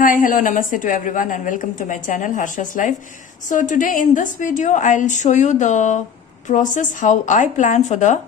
Hi, hello, namaste to everyone and welcome to my channel Harsha's Life. So today in this video I'll show you the process how I plan for the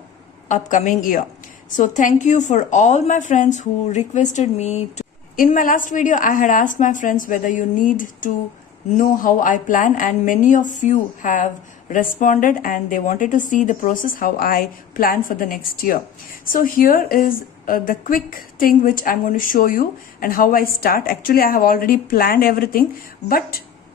upcoming year. So thank you for all my friends who requested me to. In my last video I had asked my friends whether you need to know how I plan, and many of you have responded and they wanted to see the process how I plan for the next year. So here is the quick thing which I'm going to show you and how I start. Actually I have already planned everything, but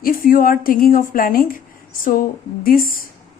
if you are thinking of planning, so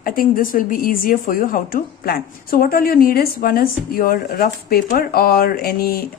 I think this will be easier for you how to plan. So what all you need is, one is your rough paper or any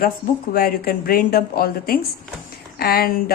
rough book where you can brain dump all the things, and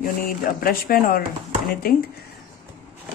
you need a brush pen or anything,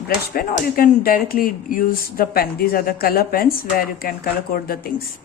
brush pen, or you can directly use the pen. These are the color pens where you can color code the things.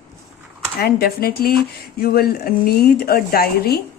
And definitely you will need a diary.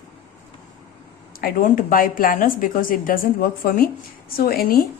I don't buy planners because it doesn't work for me, so any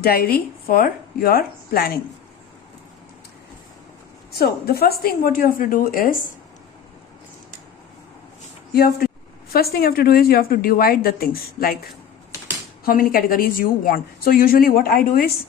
diary for your planning. So the first thing what you have to do is you have to divide the things, like how many categories you want. So usually what I do is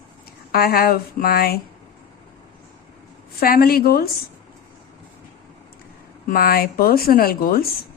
I have my family goals, my personal goals,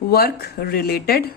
work related,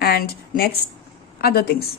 and next other things.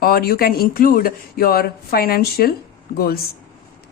Or you can include your financial goals.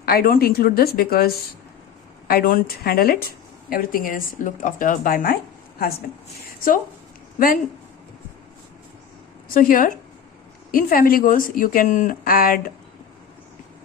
I don't include this because I don't handle it. Everything is looked after by my husband. So here in family goals you can add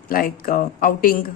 like outing,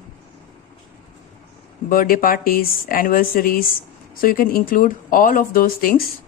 birthday parties, anniversaries. So you can include all of those things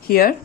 here.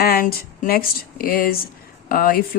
And next is if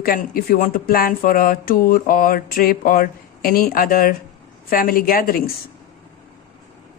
you want to plan for a tour or trip or any other family gatherings,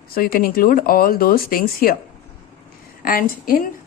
so you can include all those things here. And in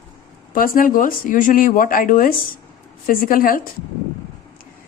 personal goals, usually what I do is physical health.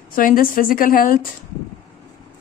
So in this physical health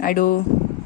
I do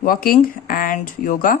walking and yoga.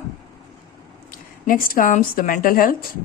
Next comes the mental health.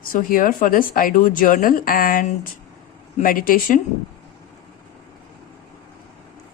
So here for this I do journal and meditation.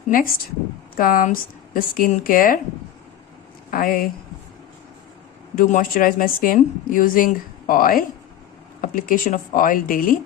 Next comes the skin care. I do moisturize my skin using oil, application of oil daily,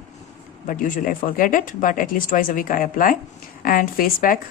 but usually I forget it, but at least twice a week I apply, and face pack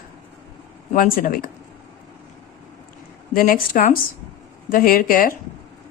once in a week. The next comes the hair care.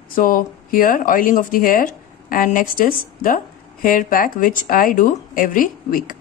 So here oiling of the hair, and next is the hair pack which I do every week.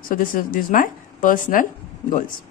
So this is my personal goals.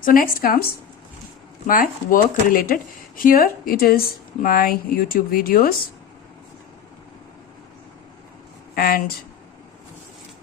So next comes my work related. Here it is my YouTube videos, and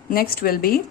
next will be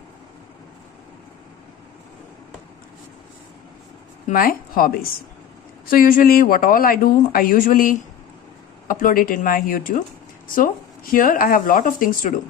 my hobbies. So usually what all I do, I usually upload it in my YouTube. So here I have lot of things to do.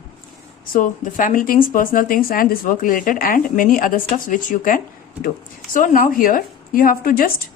So the family things, personal things, and this work related, and many other stuffs which you can do. So now here you have to just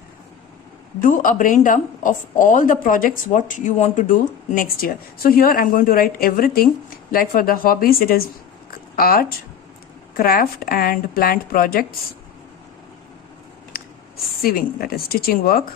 do a brain dump of all the projects what you want to do next year. So here I'm going to write everything. Like for the hobbies, it is art, craft and plant projects, sewing, that is stitching work,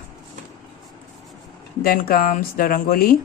then comes the rangoli,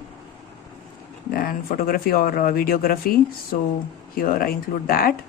then photography or videography. So here I include that.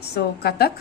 So Kathak,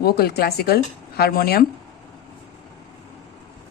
vocal, classical, harmonium,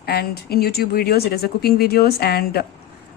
and in YouTube videos it is a cooking videos, and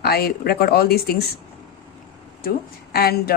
I record all these things too, and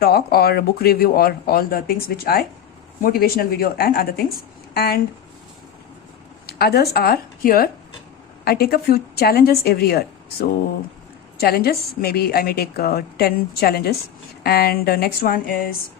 talk or book review or all the things which I motivational video and other things. And others are here I take a few challenges every year. So challenges, maybe I may take 10 challenges. And next one is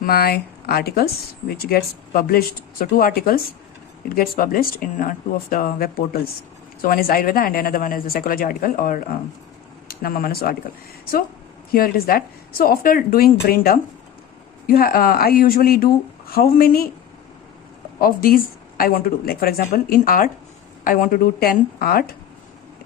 my articles which gets published. So 2 articles it gets published in 2 of the web portals. So one is Ayurveda and another one is the psychology article or Nama Manasu article. So here it is that. So after doing brain dump, I usually do how many of these I want to do. Like for example, in art, I want to do 10 art,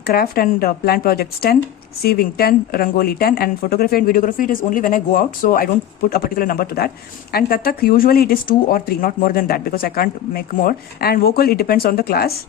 craft and plant projects 10, sieving 10, rangoli 10, and photography and videography, it is only when I go out, so I don't put a particular number to that. And Kathak, usually it is 2 or 3, not more than that, because I can't make more. And vocal, it depends on the class.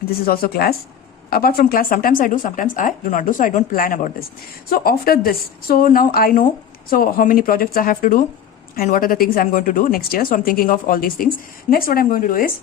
This is also class. Apart from class, sometimes I do, sometimes I do not do, so I don't plan about this. So after this, so now I know, so how many projects I have to do and what are the things I'm going to do next year. So I'm thinking of all these things. Next, what I'm going to do is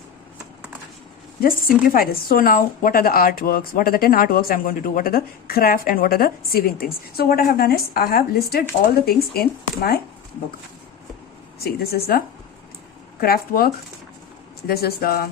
just simplify this. So now, what are the artworks? What are the 10 artworks I'm going to do? What are the craft and what are the sieving things? So what I have done is, I have listed all the things in my book. See, this is the craft work. This is the,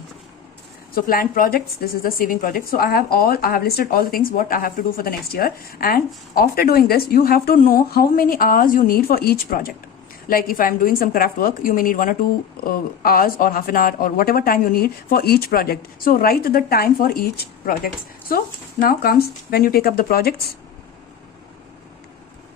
so plant projects. This is the sieving project. So I have listed all the things what I have to do for the next year. And after doing this, you have to know how many hours you need for each project. Like if I'm doing some craft work, you may need 1 or 2 hours or half an hour or whatever time you need for each project. So write the time for each project. So now comes when you take up the projects,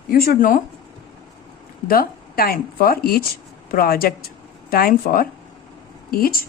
you should know the time for each project. Time for each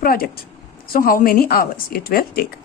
project. So how many hours it will take.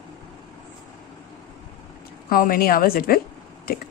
How many hours it will take.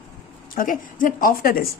Okay. Then after this,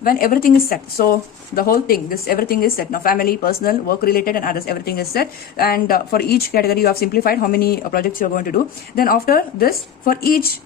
when everything is set, so the whole thing, everything is set now, family, personal, work related and others, everything is set, and for each category you have simplified how many projects you are going to do. Then after this, for each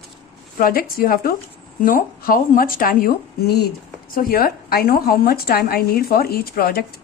projects you have to know how much time you need. So here I know how much time I need for each project.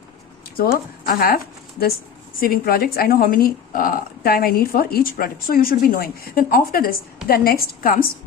So I have this sieving projects, I know how many time I need for each project. So you should be knowing. Then after this, the next comes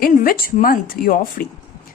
in which month you are free.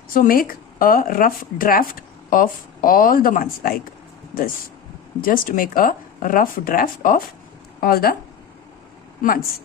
So make a rough draft of all the months like this. Just make a rough draft of all the months.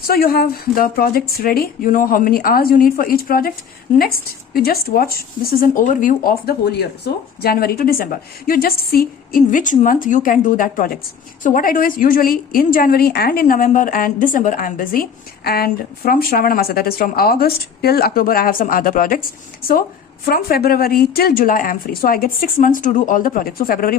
So you have the projects ready. You know how many hours you need for each project. Next, you just watch. This is an overview of the whole year. So January to December. You just see in which month you can do that projects. So what I do is usually in January and in November and December I am busy. And from Shravana Masa, that is from August till October, I have some other projects. So from February till July I am free. So I get 6 months to do all the projects. So February,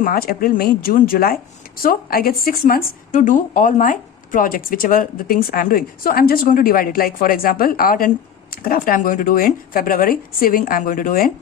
March, April, May, June, July. So I get 6 months to do all my projects, whichever the things I'm doing. So I'm just going to divide it. Like for example, art and craft I'm going to do in February, sieving I'm going to do in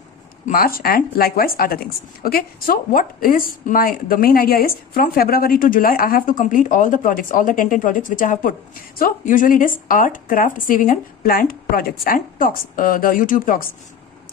March, and likewise other things. Okay, so what is the main idea is from February to July I have to complete all the projects, all the 10 projects which I have put. So usually it is art, craft, sieving and plant projects, and talks, the YouTube talks,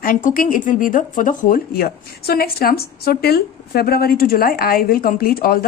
and cooking, it will be for the whole year. So next comes, so till February to July I will complete all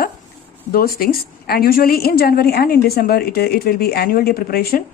those things, and usually in January and in December it will be annual day preparation.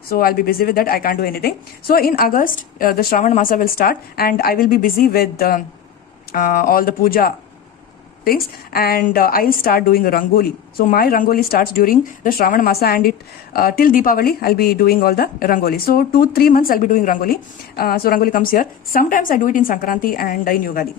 So I'll be busy with that. I can't do anything. So in August the Shravan Masa will start, and I will be busy with all the puja things, and I'll start doing rangoli. So my rangoli starts during the Shravan Masa, and it till Deepavali I'll be doing all the rangoli. So 2-3 months I'll be doing rangoli. So rangoli comes here. Sometimes I do it in Sankranti and in Yugadi.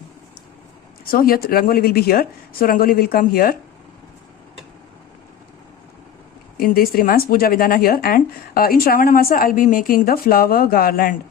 So here rangoli will be here. So rangoli will come here. In these 3 months, Puja Vidhana here, and in Shravana Masa, I'll be making the flower garland.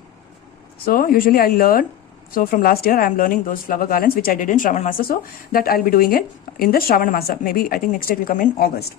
So usually I learn. So from last year, I am learning those flower garlands which I did in Shravana Masa. So that I'll be doing it in the Shravana Masa. Maybe I think next year will come in August.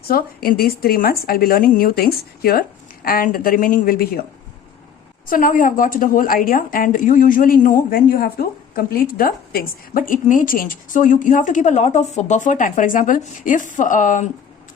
So in these 3 months, I'll be learning new things here, and the remaining will be here. So now you have got the whole idea, and you usually know when you have to complete the things, but it may change. So you have to keep a lot of buffer time. For example, if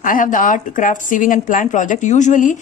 I have the art, craft, sieving and plant project. Usually,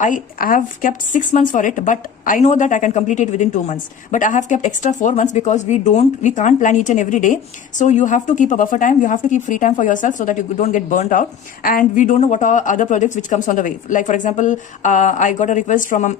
I have kept 6 months for it, but I know that I can complete it within 2 months. But I have kept extra 4 months because we can't plan each and every day. So you have to keep a buffer time. You have to keep free time for yourself so that you don't get burnt out. And we don't know what are other projects which comes on the way. Like for example, I got a request from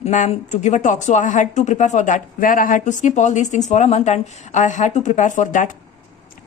ma'am to give a talk. So I had to prepare for that, where I had to skip all these things for a month, and I had to prepare for that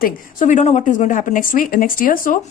thing. So we don't know what is going to happen next year. So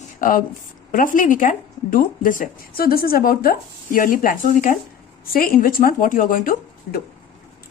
roughly we can do this way. So this is about the yearly plan. So we can say in which month what you are going to do.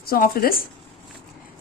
So after this,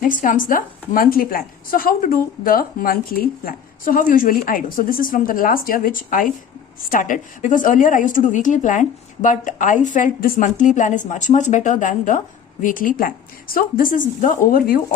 next comes the monthly plan. So how to do the monthly plan? So how usually I do? So this is from the last year which I started, because earlier I used to do weekly plan, but I felt this monthly plan is much better than the weekly plan. So this is the overview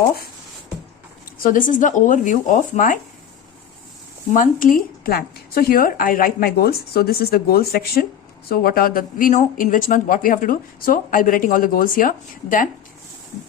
of my monthly plan. So here I write my goals. So this is the goals section. So we know in which month what we have to do. So I'll be writing all the goals here. Then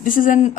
this is an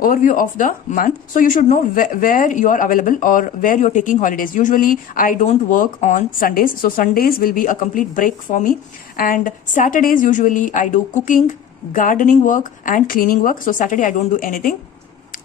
overview of the month. So you should know where you are available or where you're taking holidays. Usually I don't work on Sundays, so Sundays will be a complete break for me. And Saturdays usually I do cooking, gardening work and cleaning work. So Saturday I don't do anything.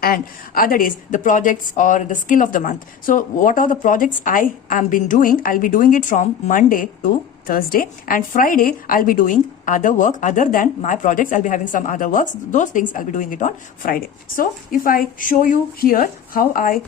And other days, the projects or the skill of the month. So what are the projects I am been doing? I'll be doing it from Monday to Thursday, and Friday I'll be doing other work other than my projects. I'll be having some other works. Those things I'll be doing it on Friday. So if I show you here how I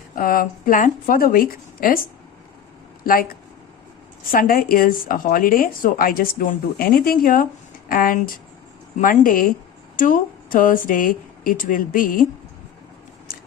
plan for the week is like Sunday is a holiday, so I just don't do anything here. And Monday to Thursday it will be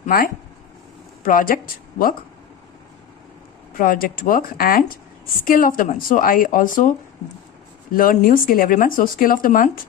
my project work and skill of the month. So I also learn new skill every month. So skill of the month,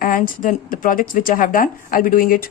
and then the projects which I have done, I'll be doing it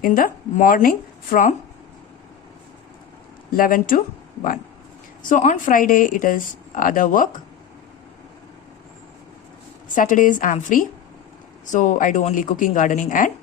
in the morning from 11 to 1. So on Friday it is other work. Saturdays I'm free, so I do only cooking, gardening, and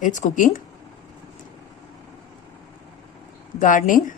it's cooking, gardening,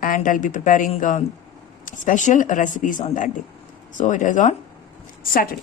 and I'll be preparing special recipes on that day. So it is on Saturday.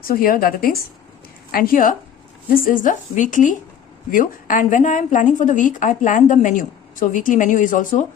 So here the other things, and here this is the weekly view. And when I am planning for the week, I plan the menu. So weekly menu is also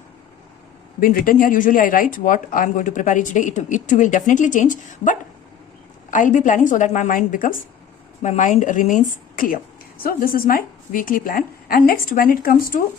been written here. Usually I write what I'm going to prepare each day. It will definitely change, but I'll be planning so that my mind remains clear. So this is my weekly plan. And next, when it comes to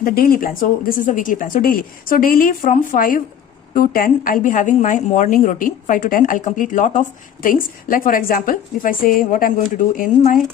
the daily plan, so this is the weekly plan. So daily from 5 to 10 I'll be having my morning routine. 5 to 10 I'll complete lot of things. Like for example, if I say what I'm going to do in my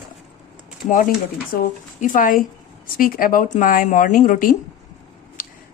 morning routine, so if I speak about my morning routine,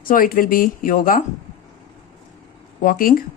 so it will be yoga, walking,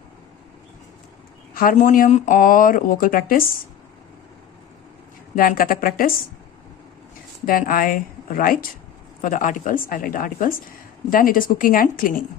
harmonium or vocal practice, then Kathak practice, then I write for the articles. I write the articles. Then it is cooking and cleaning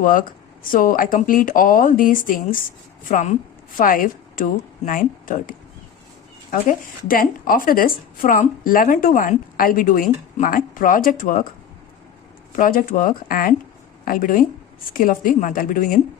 work. So I complete all these things from 5 to 9:30. Okay. Then after this, from 11 to 1, I'll be doing my project work, and I'll be doing skill of the month. I'll be doing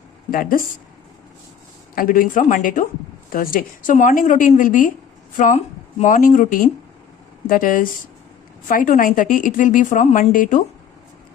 I'll be doing from Monday to Thursday. So morning routine will be from morning routine, that is 5 to 9:30. It will be from Monday to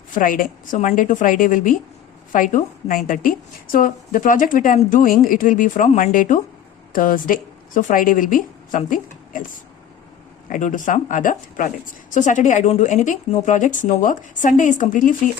Friday. So Monday to Friday will be 5 to 9:30. So the project which I am doing, it will be from Monday to Thursday. So Friday will be something else. I do some other projects. So Saturday I don't do anything, no projects, no work. Sunday is completely free.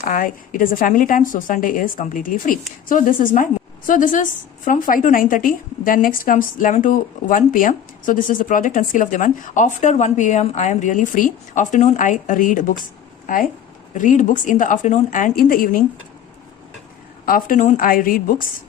It is a family time, so Sunday is completely free. So this is from 5 to 9:30. Then next comes 11 to 1 p.m. So this is the project and skill of the month. After 1 p.m. I am really free. Afternoon I read books. I read books in the afternoon, and in the evening. Afternoon I read books.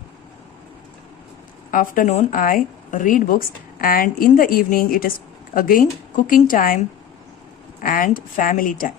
And in the evening it is again cooking time and family time.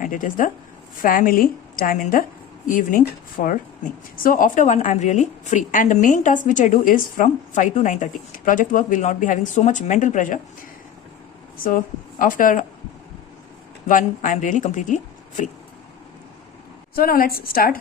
And it is the family time in the evening for me. So after 1 I'm really free, and the main task which I do is from 5 to 9:30. Project work will not be having so much mental pressure. So after 1 I'm really completely free. So now let's start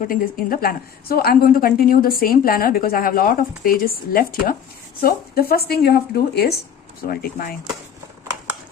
putting this in the planner. So I'm going to continue the same planner because I have a lot of pages left here. So the first thing you have to do is, so I'll take my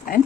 pen.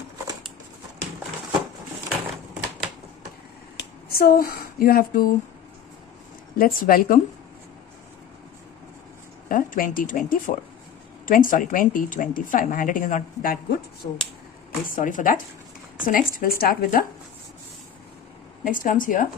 So you have to, let's welcome the 2024. 2025. My handwriting is not that good, so please sorry for that. So next we'll start with next comes here.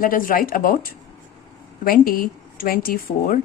Let us write about 2024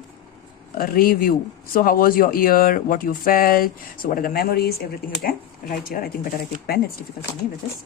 review. So how was your year? What you felt? So what are the memories? Everything you can write here. I think better I take pen. It's difficult for me with this.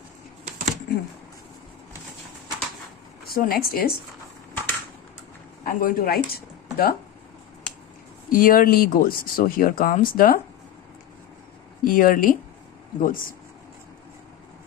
So next is I'm going to write the yearly goals. So here comes the yearly goals.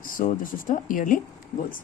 So this is the yearly goals.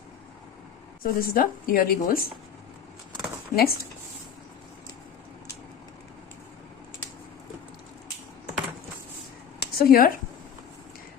So this is the yearly goals. Next, so here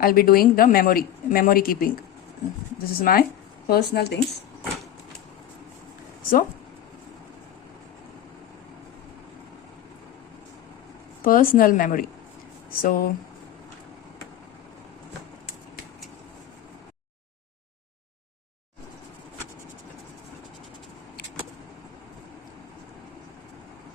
I'll be doing the memory keeping. This is my personal things. So personal memory. So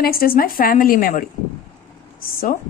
next is my family memory. So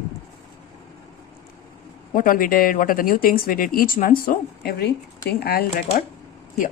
what all we did, what are the new things we did each month. So everything I'll record here.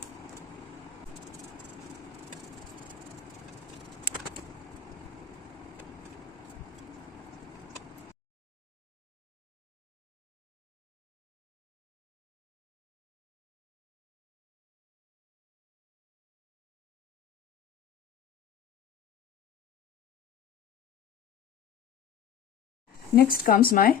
Next comes my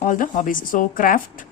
all the hobbies. So craft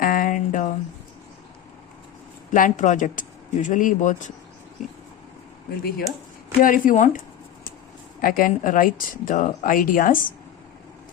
and plant project. Usually both will be here. Here, if you want, I can write the ideas.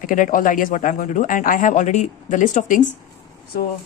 I can write all the ideas what I'm going to do, and I have already the list of things. So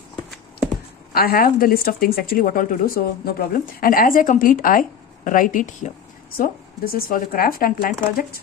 I have the list of things actually what all to do. So no problem. And as I complete, I write it here. So this is for the craft and plant project.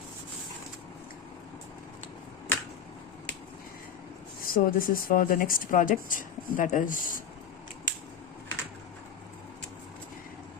So this is for the next project, that is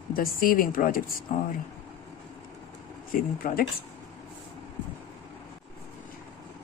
the sieving projects or sieving projects.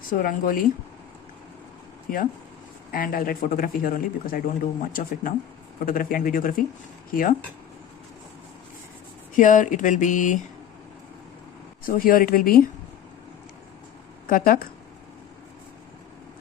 So Rangoli here, and I'll write photography here only because I don't do much of it now. Photography and videography here. Here it will be, so here it will be Kathak,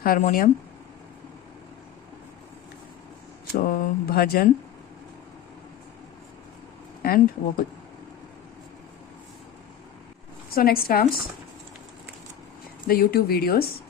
harmonium, so bhajan and vocal. So next comes the YouTube videos,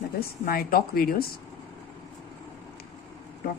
that is my talk videos or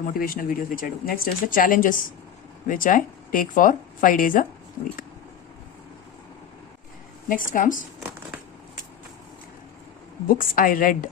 motivational videos which I do. Next is the challenges which I take for 5 days a week. Next comes books I read.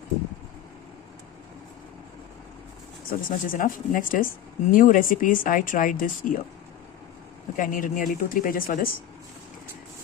So this much is enough. Next is new recipes I tried this year. Okay, I need nearly 2-3 pages for this.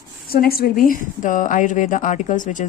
So next will be the Ayurveda articles which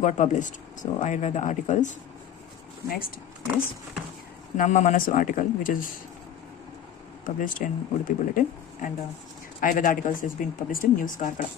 got published. So Ayurveda articles. Next is Namma Manasu article which is published in Udupi Bulletin, and Ayurveda articles has been published in News Karkala.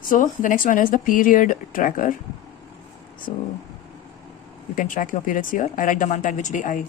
So the next one is the period tracker. So you can track your periods here. I write the month and which day I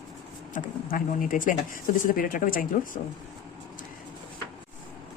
don't need to explain that. So this is the period tracker which I include. So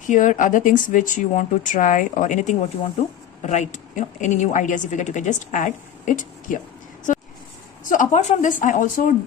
here other things which you want to try or anything what you want to write, any new ideas if you get, you can just add it here. So apart from this, I also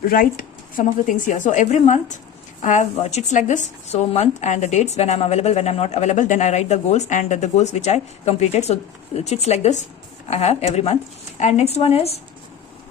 write some of the things here. So every month I have chits like this. So month and the dates when I'm available, when I'm not available, then I write the goals and the goals which I completed. So chits like this I have every month. And next one is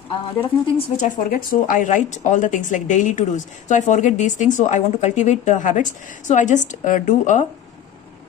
there are a few things which I forget, so I write all the things like daily to-dos. So I forget these things, so I want to cultivate the habits. So I just do a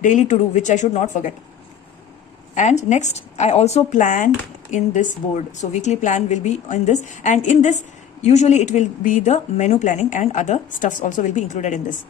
daily to-do which I should not forget. And next, I also plan in this board. So weekly plan will be in this, and in this usually it will be the menu planning and other stuffs also will be included in this.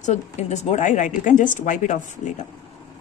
So in this board I write. You can just wipe it off later.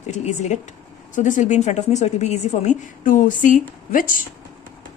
It will easily get. So this will be in front of me, so it will be easy for me to see which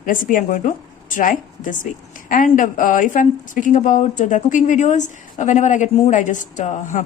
recipe I'm going to try this week. And if I'm speaking about the cooking videos, whenever I get mood, I just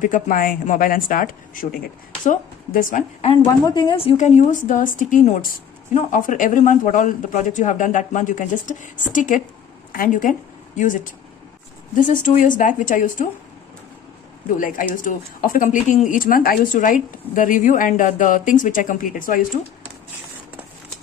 pick up my mobile and start shooting it. So this one. And one more thing is you can use the sticky notes. After every month, what all the projects you have done that month, you can just stick it and you can use it. This is 2 years back which I used to do. Like I used to, after completing each month, I used to write the review and the things which I completed. So I used to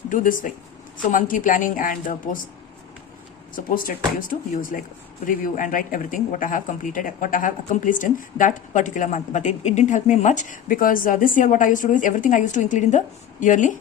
do this way. So monthly planning and the post-it I used to use, like review and write everything what I have completed, what I have accomplished in that particular month. But it didn't help me much, because this year what I used to do is everything I used to include in the yearly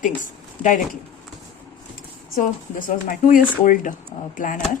things directly. So this was my 2 years old planner.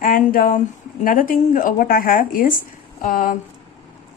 And another thing what I have is I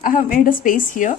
have made a space here,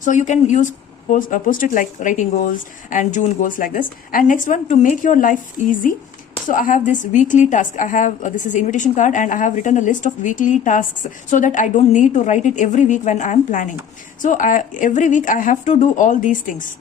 so you can use post-it like writing goals and June goals like this. And next one, to make your life easy, so I have this weekly task. I have this is invitation card, and I have written a list of weekly tasks so that I don't need to write it every week when I'm planning. So every week I have to do all these things.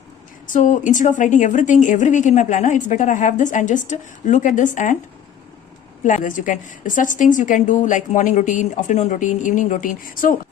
So instead of writing everything every week in my planner, it's better I have this and just look at this and plan this. You can, such things you can do, like morning routine, afternoon routine, evening routine. So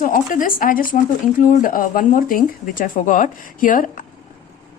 after this, I just want to include one more thing which I forgot here,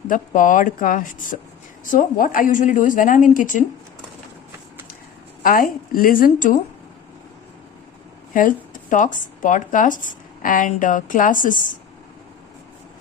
the podcasts. So what I usually do is, when I'm in kitchen, I listen to health talks, podcasts, and classes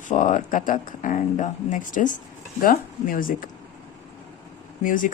for Kathak, and next is the music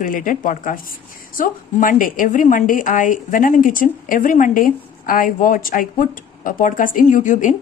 related podcasts. So every Monday, when I'm in kitchen, every Monday I put a podcast in YouTube, in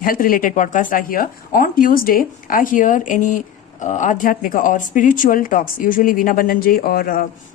health related podcast I hear. On Tuesday I hear any adhyatmika or spiritual talks, usually Veena Bandanji or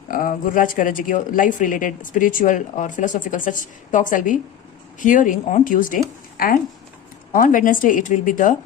Gururaj Karajiki, life related spiritual or philosophical, such talks I'll be hearing on Tuesday. And on Wednesday it will be the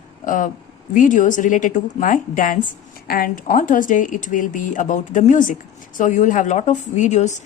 videos related to my dance, and on Thursday it will be about the music. So you will have a lot of videos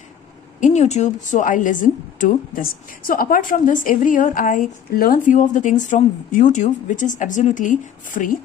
in YouTube, so I listen to this. So apart from this, every year I learn few of the things from YouTube, which is absolutely free,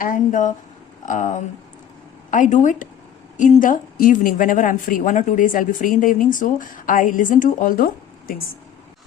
and I do it in the evening whenever I'm free. 1 or 2 days I'll be free in the evening, so I listen to all the things.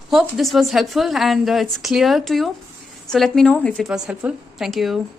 Hope this was helpful and it's clear to you. So let me know if it was helpful. Thank you.